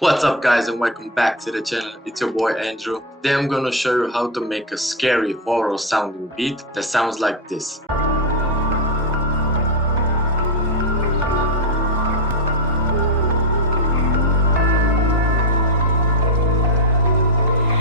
What's up guys and welcome back to the channel. It's your boy Andrew. Today I'm gonna show you how to make a scary horror sounding beat that sounds like this.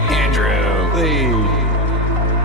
Andrew, please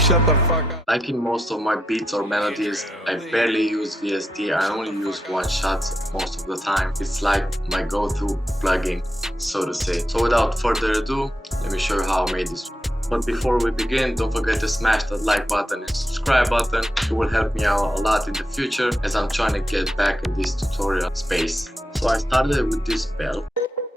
shut the fuck up. Like in most of my beats or melodies, I barely use VST. I only use one shot most of the time. It's like my go-to plugin, so to say. So without further ado, let me show you how I made this. But before we begin, don't forget to smash that like button and subscribe button. It will help me out a lot in the future as I'm trying to get back in this tutorial space. So I started with this bell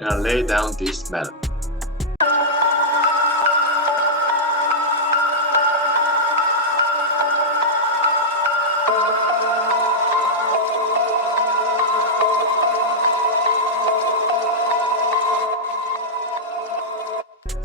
and I lay down this melody.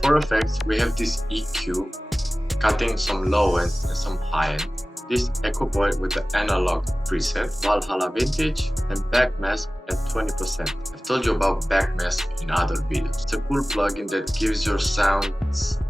For effects, we have this EQ, cutting some low end and some high end, this Echo Boy with the analog preset, Valhalla Vintage, and Backmask at 20%. I've told you about Backmask in other videos. It's a cool plugin that gives your sounds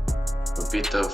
a bit of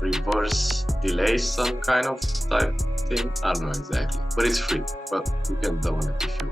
reverse delay, some kind of type thing. I don't know exactly, but it's free, but you can download it if you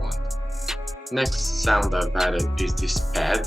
want. Next sound I've added is this pad.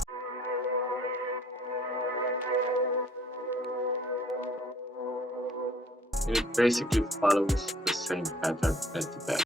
And it basically follows the same pattern as the bell.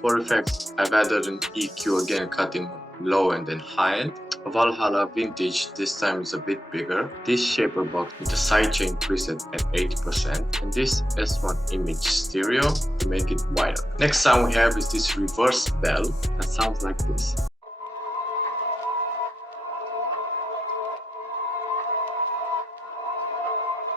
For effects, I've added an EQ again, cutting low end and high end. A Valhalla Vintage this time is a bit bigger. This shaper box with the sidechain preset at 80%, and this S1 image stereo to make it wider. Next sound we have is this reverse bell that sounds like this.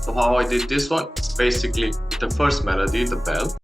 So how I did this one, it's basically the first melody, the bell.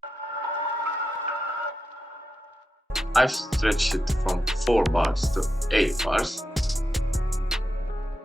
I've stretched it from 4 bars to 8 bars.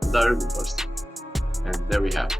The reverse. And there we have it.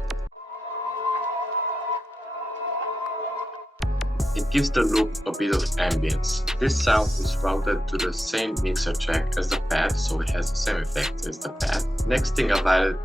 It gives the loop a bit of ambience. This sound is routed to the same mixer track as the pad, so it has the same effect as the pad. Next thing I've added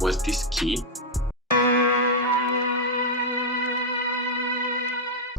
was this key.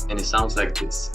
And it sounds like this.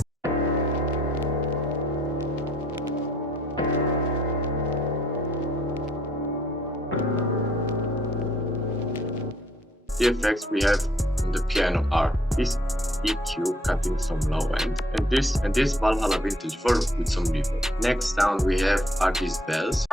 The effects we have on the piano are this EQ cutting some low end, and this Valhalla Vintage verb with some reverb. Next sound we have are these bells.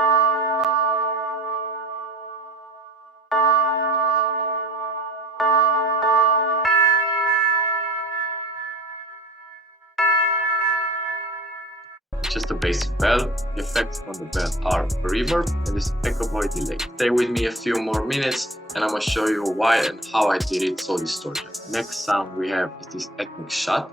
Just a basic bell. The effects on the bell are a reverb and this Echo Boy delay. Stay with me a few more minutes and I'm gonna show you why and how I did it so distorted. Next sound we have is this ethnic shot.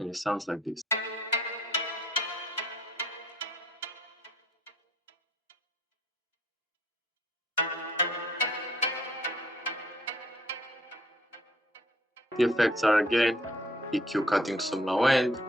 And it sounds like this. The effects are again EQ cutting some low end,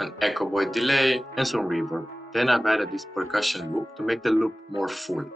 an Echo Boy delay, and some reverb. Then I've added this percussion loop to make the loop more full.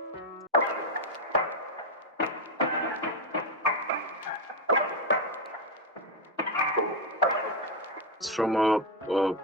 It's from a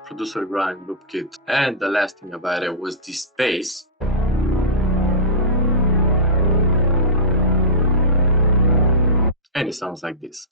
Producer Grind loop kit. And the last thing I've added was this bass. And it sounds like this.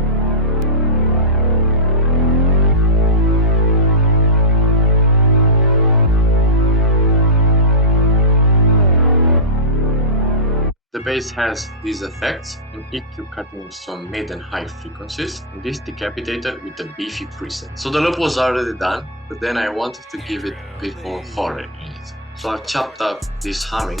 The bass has these effects, an EQ cutting some mid and high frequencies, and this decapitator with the beefy preset. So the loop was already done, but then I wanted to give it a bit more horror in it. So I've chopped up this humming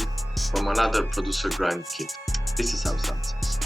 from another Producer Grind kit. This is how it sounds.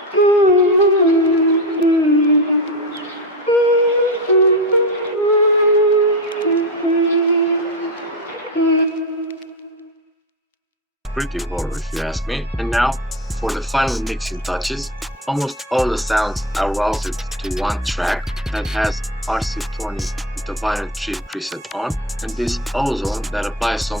pretty horror if you ask me. And now for the final mixing touches. Almost all the sounds are routed to one track that has RC20 with the Vinyl 3 preset on, and this ozone that applies some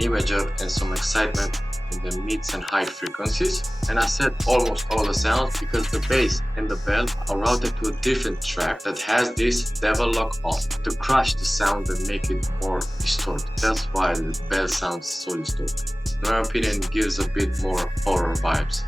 imager and some excitement in the mids and high frequencies. And I said almost all the sounds because the bass and the bell are routed to a different track that has this Devil Lock on to crush the sound and make it more distorted. That's why the bell sounds so distorted. In my opinion, it gives a bit more horror vibes.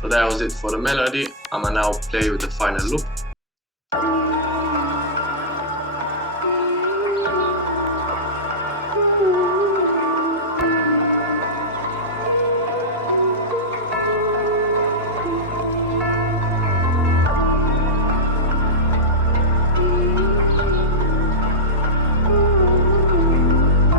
So that was it for the melody. I'ma now play with the final loop.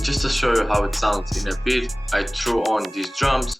Just to show you how it sounds in a beat, I threw on these drums.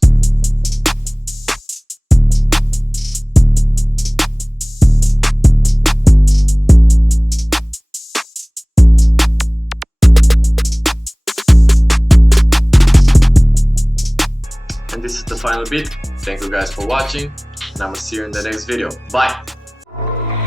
And this is the final beat. Thank you guys for watching, and I'ma see you in the next video. Bye!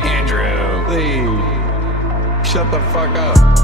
Andrew, please, shut the fuck up.